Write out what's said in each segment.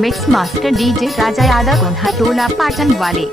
Mix master DJ राजा यादव कोन्हा टोला पाटन वाले।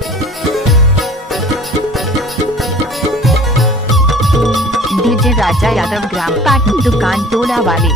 DJ राजा यादव ग्राम पाटन दुकान टोला वाले।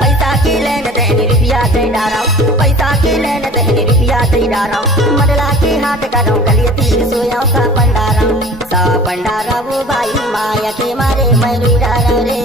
पैसा के लेन देन रुपया दे डारा, पैसा के लेन देन रुपया दे डारा, मडला के हाथ करो गलिया तीर सोया सा पंडारा वो भाई माया के मारे मैरी डारा रे,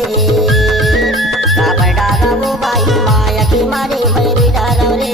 सा पंडारा वो भाई माया के मारे मैरी डारा रे।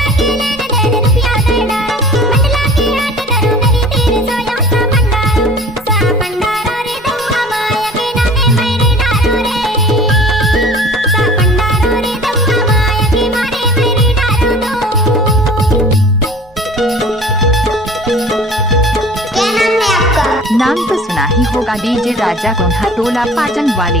नाम तो सुना ही होगा डीजे राजा कोन्हा टोला पाटन वाले।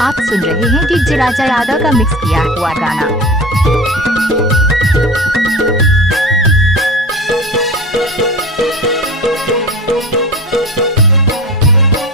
आप सुन रहे हैं डीजे राजा यादव का मिक्स किया हुआ गाना।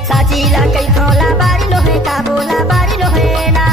साचीला कई थोला बारी लोहे का बोला बारी लोहे ना,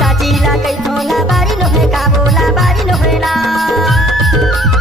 साचीला कई थोला बारी लोहे का बोला बारी लोहे ना,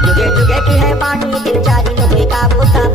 जुगे जुगे की है बानी दिल चारी लोहे का वो सा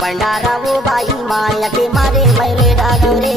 पंडारा वो भाई माया के मारे मेरे डालो रे,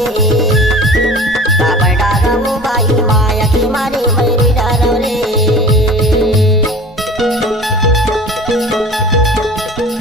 सा पंडारा वो भाई माया के मारे मेरे डालो रे।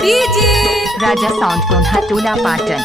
डीजे राजा साउंड कोन्हा टोला पाटन।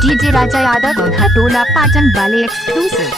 डीजे राजा यादव कोन्हा टोला पाटन वाले एक्सक्लूसिव।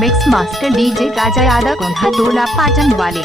मिक्स मास्टर डीजे राजा यादव कोन्हा टोला पाटन वाले।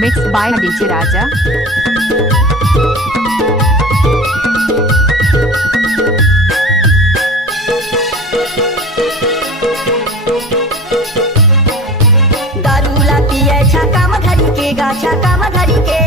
मिक्स बाय डीजे राजा। दारूला पिए छाका मधरी के गाछा का मधरी के,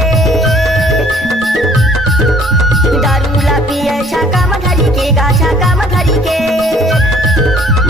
दारूला पिए छाका मधरी के गाछा का मधरी के,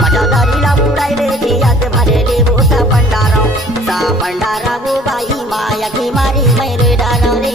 मजा दारीला उड़ाई रे दिया के भरे ले वो सा पंडारा वो भाई माया के मारे मेरे डालो रे,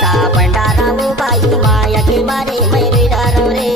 सा पंडारा वो भाई माया के मारे मेरे डालो रे।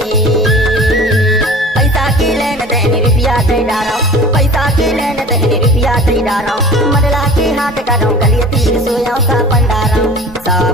पैसा के लेन देन रुपया दे डारा, पैसा के लेन देन रुपया दे डारा, मडला के हाथ करो गलिया तीर सोया सा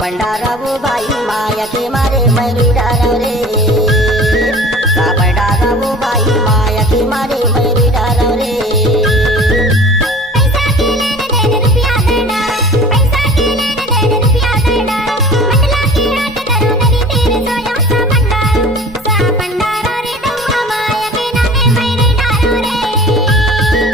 पंडारा वो भाई माया के मारे मेरी डारो रे, सा पंडारा वो भाई माया के मारे मेरी डारो रे।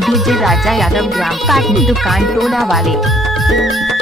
डीजे राजा यादव ग्राम पाटन दुकान टोला वाले।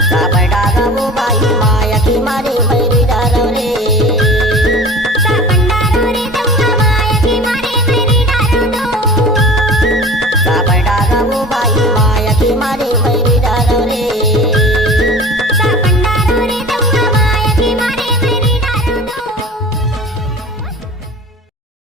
सा पंडारा वो भाई माया के मारे मेरे